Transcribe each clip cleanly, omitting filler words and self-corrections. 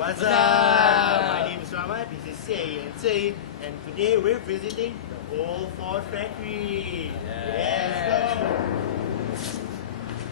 What's up? My name is Rahmat, this is Sei and Sei, and today we're visiting the old Ford factory. Let's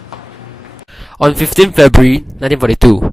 go! On 15 February 1942,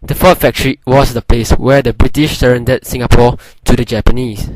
the Ford factory was the place where the British surrendered Singapore to the Japanese.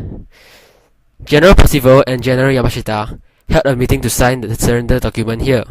General Percival and General Yamashita held a meeting to sign the surrender document here.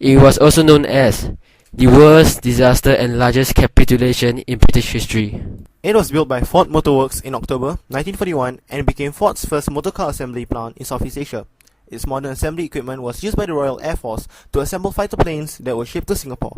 It was also known as the worst disaster and largest capitulation in British history. It was built by Ford Motor Works in October 1941 and became Ford's first motorcar assembly plant in Southeast Asia. Its modern assembly equipment was used by the Royal Air Force to assemble fighter planes that were shipped to Singapore.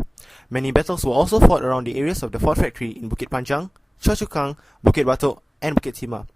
Many battles were also fought around the areas of the Ford factory in Bukit Panjang, Choa Chu Kang, Bukit Batok, and Bukit Timah.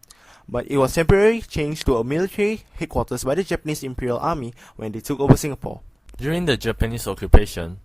But it was temporarily changed to a military headquarters by the Japanese Imperial Army when they took over Singapore. During the Japanese occupation,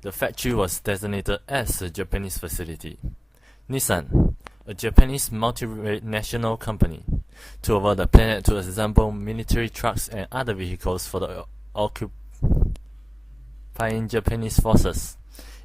the factory was designated as a Japanese facility. Nissan, a Japanese multinational company, took over the planet to assemble military trucks and other vehicles for the occupying Japanese forces.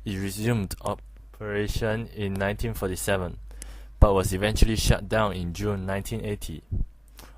It resumed operation in 1947, but was eventually shut down in June 1980.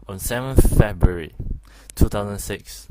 On 7th February 2006,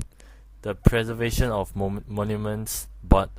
the Preservation of Monuments Board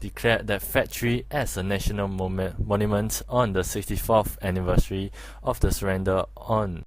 declared that factory as a national monument on the 64th anniversary of the surrender on.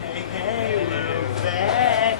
Hey, we're back!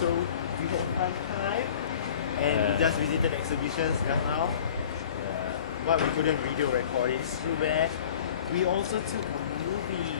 So, we had fun time and we just visited exhibitions just now. But we couldn't video record it. Too bad. We also took a movie.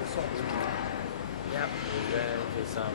We saw a movie. Yep. We went to some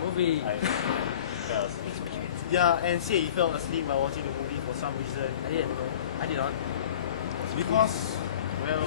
Movie! Yeah, and say he fell asleep while watching the movie for some reason. I did not. Because, well,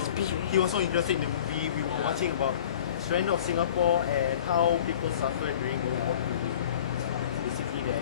he was so interested in the movie. We were watching about the surrender of Singapore and how people suffered during World War II. Basically that.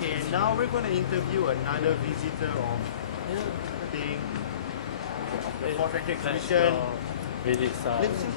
Okay, now we're going to interview another visitor of the Ford Factory exhibition. Visit some. Let's see.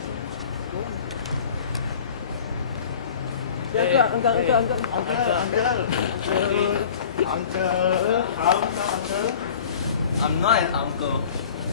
Uncle. How, uncle? I'm not an uncle,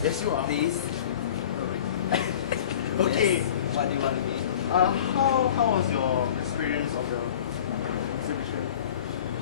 Yes, you are. please. Okay. Yes. What do you want to be? How was your experience of the exhibition?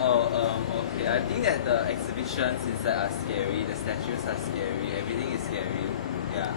Okay. I think that the exhibitions inside are scary. The statues are scary. Everything is scary. Yeah.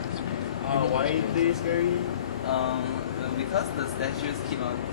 Why is they scary? Because the statues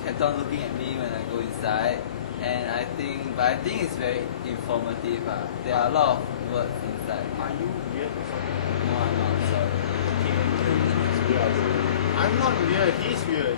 kept on looking at me when I go inside, and I think it's very informative. There are a lot of words inside. Are you weird or something? No, I'm not. Sorry. I'm not weird. He's weird.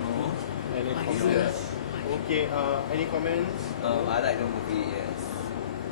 No. Any Yes. Okay. Any comments? I like the movie. Yes.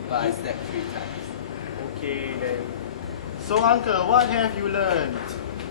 But I slept 3 times. Okay then. So, uncle, what have you learned?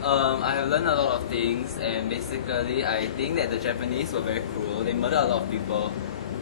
I have learned a lot of things, and basically I think that the Japanese were very cruel. They murdered a lot of people,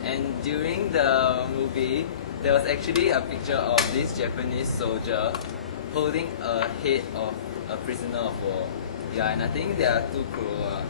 and during the movie there was actually a picture of this Japanese soldier holding a head of a prisoner of war. Yeah, and I think they are too cruel.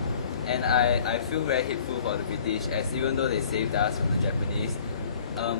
And I feel very hateful for the British, as even though they saved us from the Japanese,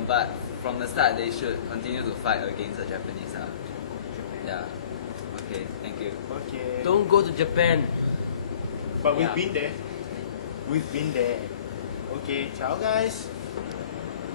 but from the start they should continue to fight against the Japanese. Yeah. Okay, thank you. Okay. Don't go to Japan. But we've Yeah. been there. We've been there. Okay, ciao guys.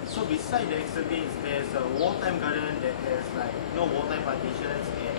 So beside the exhibits, there's a wartime garden that has wartime plantations and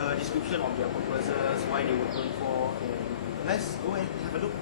a description of their purposes, why they were going for, and let's go and have a look.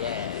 Yeah.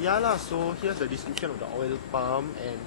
Yeah lah, so here's the description of the oil palm, and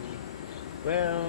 well,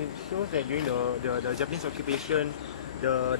it shows that during the Japanese occupation, the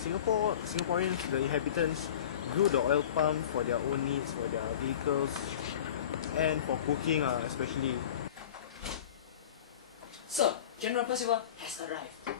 Singaporeans, the inhabitants, grew the oil palm for their own needs, for their vehicles, and for cooking especially. Sir, General Percival has arrived.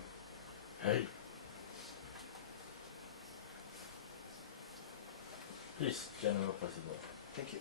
Hey. Please, General Percival. Thank you.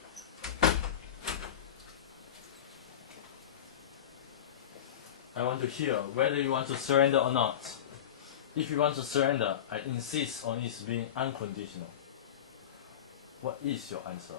I want to hear whether you want to surrender or not. If you want to surrender, I insist on it being unconditional. What is your answer?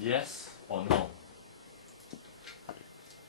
Yes or no?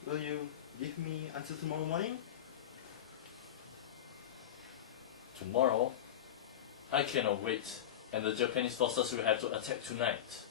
Will you give me until tomorrow morning? Tomorrow? I cannot wait, and the Japanese forces will have to attack tonight.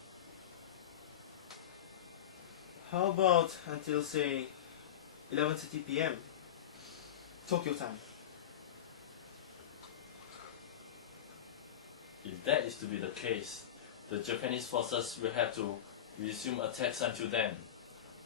How about until say 11:30 p.m. Tokyo time? If that is to be the case, the Japanese forces will have to resume attacks until then.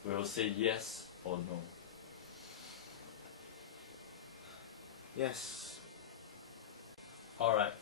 We will say yes or no. Yes. Alright.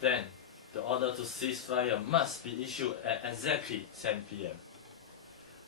Then, the order to cease fire must be issued at exactly 10 p.m.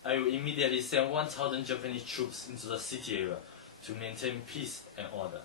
I will immediately send 1,000 Japanese troops into the city area to maintain peace and order.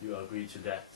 You agree to that?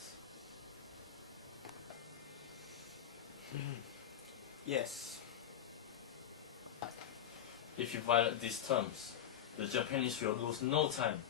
Yes. If you violate these terms, the Japanese will lose no time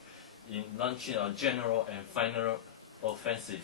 in launching a general and final offensive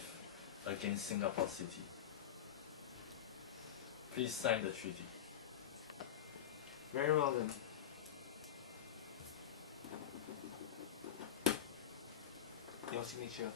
against Singapore City. Please sign the treaty. Very well then. Your signature.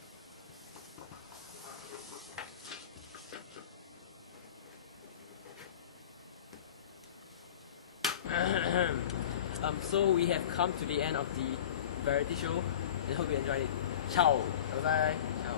So we have come to the end of the variety show and hope you enjoyed it. Ciao. Bye bye. Ciao.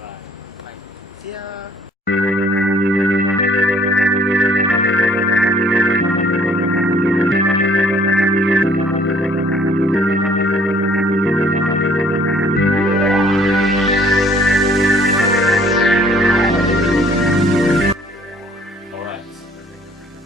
Bye. Bye. See ya. Alright.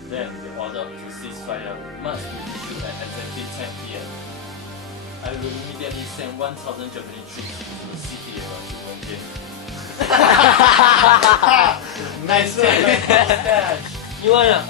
Then the order to cease fire must be issued at exactly 10 p.m. I will immediately send 1,000 Japanese troops into the city area to maintain. Nice one. You wanna?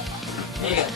Here.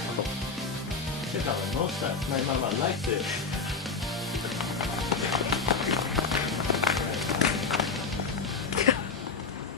Check out the mustache. My mama likes it.